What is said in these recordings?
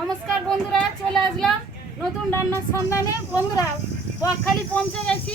নমস্কার বন্ধুরা, চলে আসলাম নতুন রান্নার সন্ধানে। বন্ধুরা বকখালি পৌঁছে গেছি,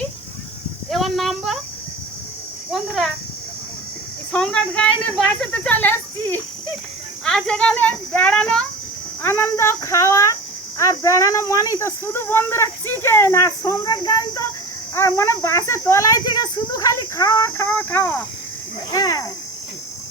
এবার নামবো। বন্ধুরা সম্রাট গায়েনের বাসেতে চলে এসছি। আজ এখানে বেড়ানো, আনন্দ, খাওয়া আর বেড়ানো মানেই তো শুধু বন্ধুরা চিকেন। আর সম্রাট গায়েন তো আর মানে বাসে তলায় থেকে শুধু খালি খাওয়া খাওয়া খাওয়া। হ্যাঁ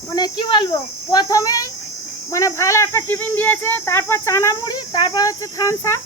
মানে কি বলবো, প্রথমেই মানে ভালো একটা টিফিন দিয়েছে, তারপর চানা মুড়ি, তারপর হচ্ছে থামস আপ।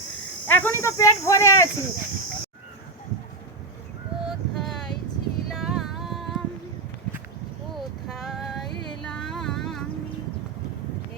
এখনই তো পেট ভরে আছে। কোথায় ছিলাম, কোথায় এলাম,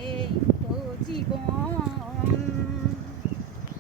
এই তো জীবন।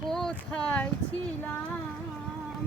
কোথায় ছিলাম,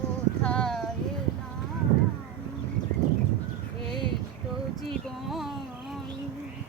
কোথায় এলাম, এই তো জীবন।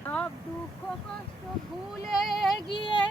সব দুঃখ কষ্ট ভুলে গিয়ে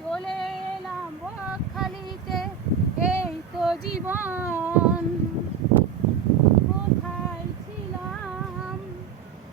চলে এলাম বকখালিতে, এই তো জীবন। কোথায় ছিলাম,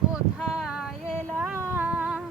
কোথায় এলাম,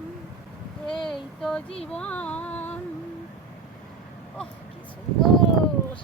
এই তো জীবন। ওহ কি সুন্দর,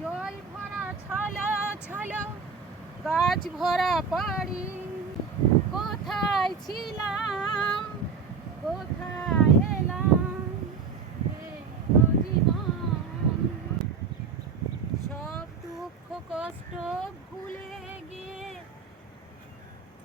জল ভরা ছলো ছলো, গাছ ভরা পাড়ি। কোথায় ছিলাম, কোথায় এলাম, এই তো জীবন। সব দুঃখ কষ্ট ভুলে গিয়ে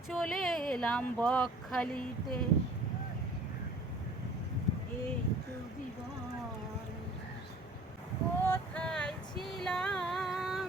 চলে এলাম বকখালিতে, এই তো জীবন। কোথায় ছিলাম,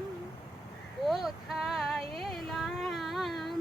কোথায় এলাম,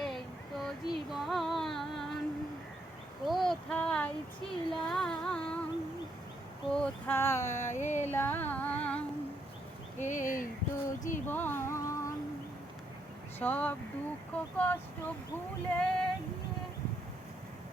এই তো জীবন। কোথায় ছিলাম, কোথায় এলাম, এই তো জীবন। সব দুঃখ কষ্ট ভুলে গিয়ে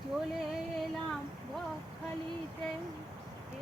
চলে এলাম বকখালিতে,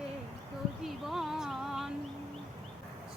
এই তো জীবন।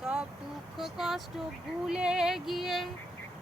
সব দুঃখ কষ্ট ভুলে গিয়ে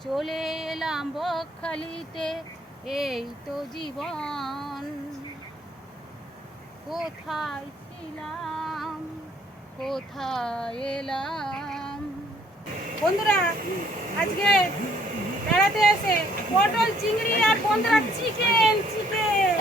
চলে এলাম বকখালিতে, এই তো জীবন। কোথায় ছিলাম, কোথায় এলাম। বন্ধুরা আজকে বেড়াতে এসে পটল চিংড়ি আর বন্ধুরা চিকেন চিকেন।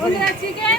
বন্ধুরা চিকেন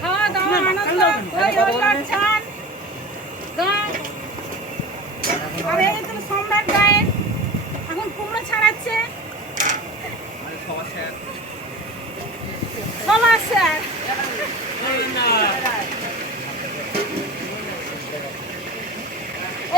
খাওয়া দাওয়া আনন্দ, দই হলুদ ছান গান। আর এই তো সম্রাট গায়েন এখন কুমড়ো ছাড়াচ্ছে। সমস্যা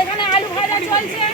এখানে আলু ভাজা চলছে।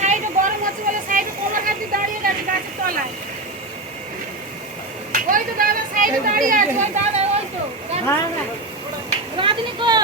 সাইডে গরম হচ্ছে বলে সাইডে কোমর হাত দিয়ে দাঁড়িয়ে গেছে গাছের তলায়। ওই তো দাদা সাইডে দাঁড়িয়ে আছে, ওই দাদা ওই তো রাধুনি গো,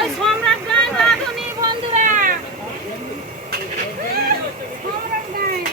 ওই সম্রাট গায়েন রাধুনি। বন্ধুরা সম্রাট গায়েন।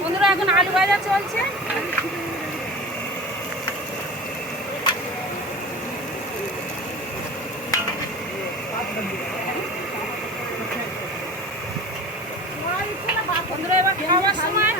বন্ধুরা এখন আলু ভাজা চলছে। বন্ধুরা এবার খাওয়ার সময়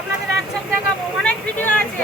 আপনাদের একসাথে দেখাবো, অনেক ভিডিও আছে,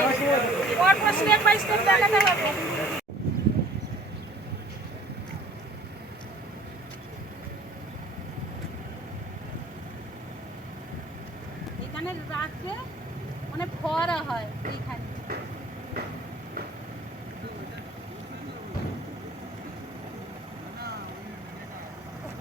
পরপর স্টেপ বাই স্টেপ দেখাতে হবে। এখানে রাখলে মানে ফোয়ারা হয় এইখানে।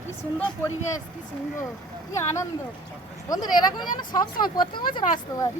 কি সুন্দর পরিবেশ, কি সুন্দর, কি আনন্দ। বন্ধুরা এরকম যেন সবসময় প্রত্যেক বছর আসতে পারি।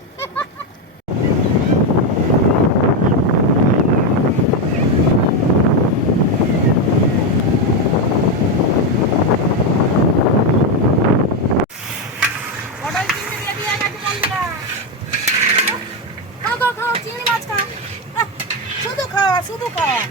শুধু খাওয়া শুধু খাওয়া,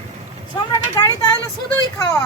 সম্রাটের গাড়িতে আসলে শুধুই খাওয়া।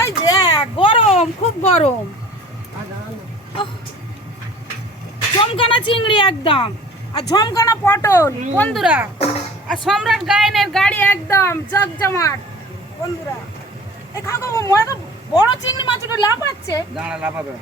ওই যে গরম, খুব গরম। চমকানা চিংড়ি একদম, আর ঝমকানা পটল বন্ধুরা, আর সম্রাট গায়নের গাড়ি একদম জগজমাট বন্ধুরা। এই খাও খাও, মনে বড় চিংড়ি মাছ ওটা লাফাচ্ছে, দাঁড়া লাফাবে,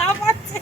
লাফাচ্ছে।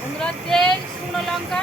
বন্ধুরা তেল, শুকনো লঙ্কা,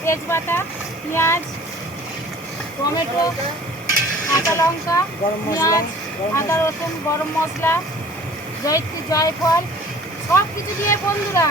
তেজপাতা, পেঁয়াজ, টমেটো, কাঁচা লঙ্কা, পেঁয়াজ, আদা রসুন, গরম মশলা, জয়িত্রী, জয়ফল সব কিছু দিয়ে বন্ধুরা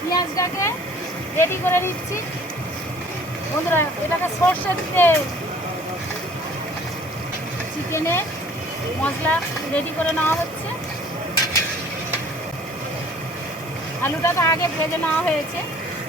পেঁয়াজটাকে রেডি করে নিচ্ছি বন্ধুরা। এটাকে সর্ষের তেল, চিকেনের মশলা রেডি করে নেওয়া হচ্ছে। আলুটাকে আগে ভেজে নেওয়া হয়েছে,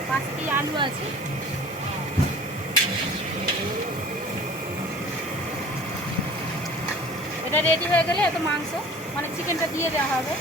5টি আলু আছে। এটা রেডি হয়ে গেলে এত মাংস মানে চিকেনটা দিয়ে দেওয়া হবে।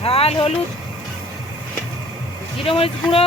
ঝাল, হলুদ, জিরে মরিচ গুঁড়ো,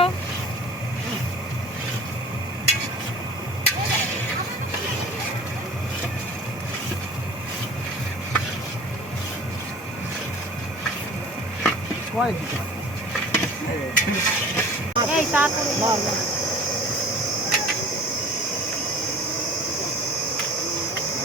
এই তারপরে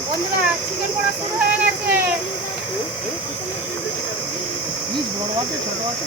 বন্ধুরা চিকেন করা শুরু হয়ে গেছে। বড় আছে ছোট আছে,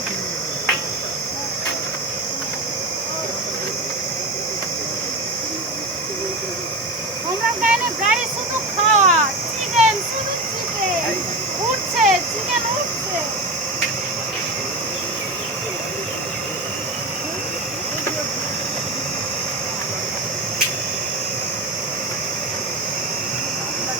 সম্রাট গায়নের গাড়ি শুধু খাওয়া, চিকেন, শুধু চিকেন উঠছে, চিকেন উঠছে।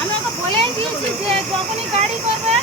আমি ওকে বলেই দিয়েছি যে যখনই গাড়ি করবে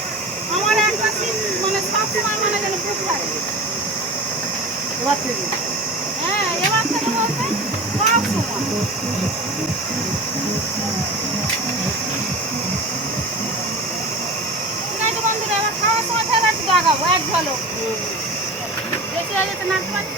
আমার একটা সিট মানে সবসময় মানে যেন বুক থাকে। হ্যাঁ, এবার থেকে বলতে সব সময়। ঠিক আছে বন্ধুরা, এবার খাওয়ার সময় তাহলে একটু জাগাবো এক ঝলক, বেশি হয়ে যেতে নাচতে পারছি।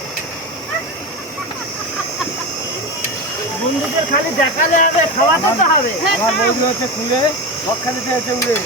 বন্ধুদের খালি দেখালে হবে, খাওয়াতে তো হবে। হ্যাঁ, আমার বৌদি হচ্ছে খুলে বকখালিতে আছে উড়ে,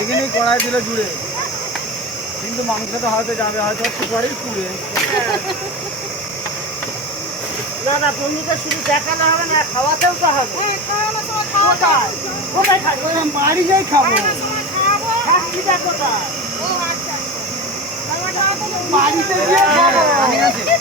এখানেই কড়াই দিল জুড়ে, কিন্তু মাংসটা হয়তো যাবে, হয়তো একটু পরেই পুড়ে। না না, বন্ধুদের শুধু দেখালে হবে না, খাওয়াতেও তো হবে। হ্যাঁ, খাওয়ানোর সময় খাওয়াতে কোথায় হবে। কোথায় খাবো? বাড়ি যাই খাবো, খাওয়ানোর সময় খাওয়াবো। খাচ্ছিটা কোথায়? ও আচ্ছা, তারপর খাওয়াতে হবে। বাড়িতে গিয়ে খাবো।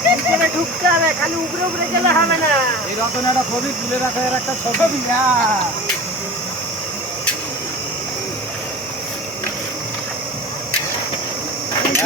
ভিতরে ঢুকতে হবে, খালি উপরে উপরে গেলে হবে না। এই রকম একটা ছবি তুলে রাখা, এর একটা ছবি।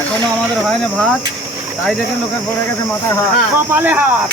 এখনো আমাদের হয় না ভাত, তাই দেখে লোকের পড়ে গেছে মাথায় হাত, কপালে হাত।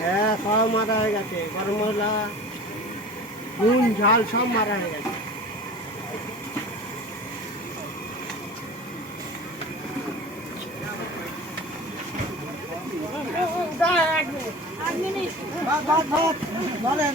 হ্যাঁ, সব মারা হয়ে গেছে, গরম মশলা, নুন, ঝাল সব মারা হয়ে গেছে। এক মিনিট। ভাত ভাত ভাত বলেন।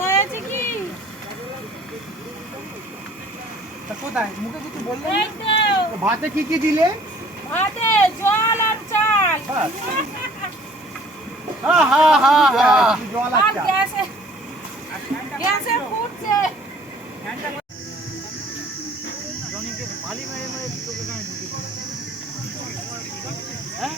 হয়েছে কি? তা কোথায় মুখে কিছু বললেন এই না? তো ভাতে কি কি দিলে? ভাতে জল আর চাল হা হা হা হা, জল আর আচ্ছা। গ্যাসে গ্যাসে ফুটছে।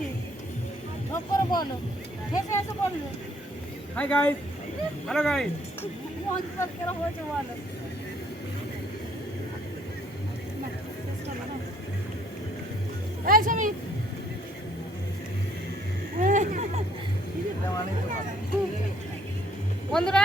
বলছি ঢপ করে বলো হেসে হেসে বলবে হাই গাইস, হ্যালো গাইস। মন কেরম হয়েছে বলো না, শেষ করো না। এই সুমিত বন্ধুরা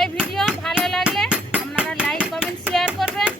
এই ভিডিও ভালো লাগলে আপনারা লাইক করবেন, শেয়ার করবেন,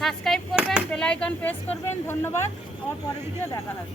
সাবস্ক্রাইব করবেন, বেল আইকন প্রেস করবেন। ধন্যবাদ। আমার পরের ভিডিও দেখা হবে।